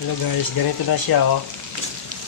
Hello guys, ganito na siya oh.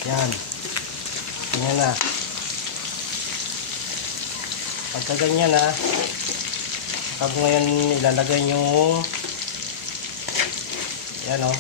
Yan. Ganyan na. Pagka ganyan na, saka ngayon ilalagay yung yan oh.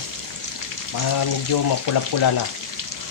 Medyo mapula-pula na.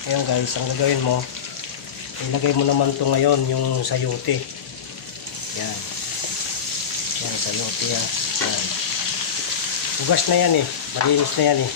Ngayon guys, ang gagawin mo, ilagay mo naman to ngayon yung sayote. Yan. Yan, sayote yan. Yan. Hugas na yan eh. Malinis na yan eh.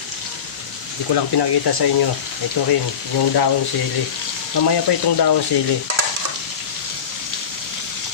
Hindi ko lang pinakita sa inyo. Ito rin, yung daong sili. Mamaya pa itong daong sili.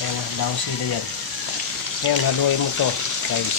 Ayan na, daong sili yan. Ngayon, haluin mo to guys.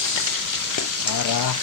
Para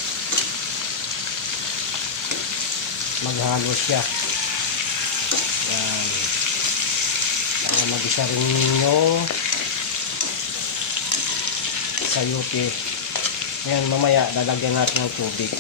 maghalo siya. Ayan. Para mag-isa rin yung sayote. Ayan, mamaya lalagyan natin ng tubig.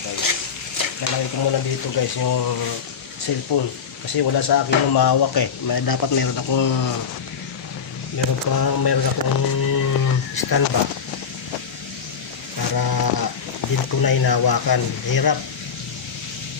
Guys, lalagay ko muna dito guys yung cellphone kasi wala sa akin yung mahawak eh. Dapat meron akong stand ba para din ko na hinawakan. Hirap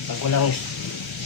pag walang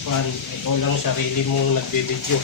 fan, ikaw lang sarili mo nagbibideo.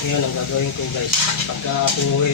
Ngayon ang gagawin ko guys, pagka ako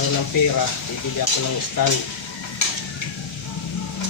ng pera, bibili ako ng stand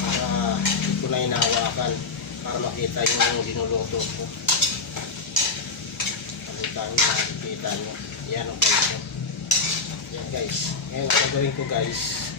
para hindi ko na hinahawakan para makita yung dinuluto ko. Makikita nyo. Yan ang guys. Yan guys. Ngayon ang gagawin ko guys,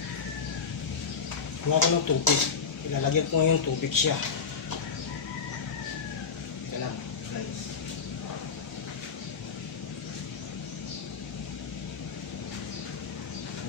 kuha ko ng tubig. Ilalagyan ko yung tubig siya. Ito lang guys.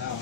Now,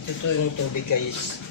ito yung tubig guys.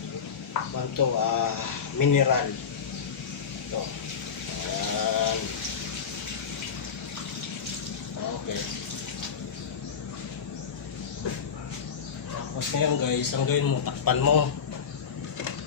Ito, mineral. Ito. Ayan. Okay. Tapos ngayon guys, ang gawin mo, takpan mo.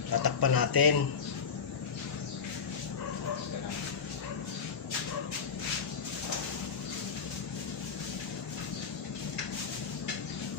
Tatakpan natin.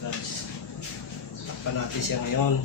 Guys, takpan natin siya ngayon.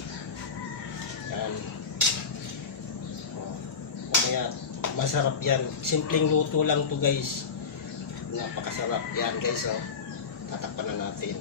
Yan. Kumaya, masarap yan. Simpleng luto lang to guys. Napakasarap yan guys. Oh. Tatakpan na natin.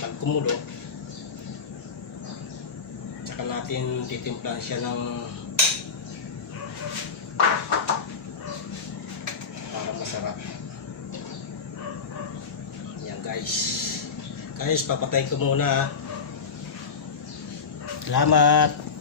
Pag kumulo, saka natin titimplan siya ng para masarap. Yan guys. Guys, papatay ko muna. Salamat.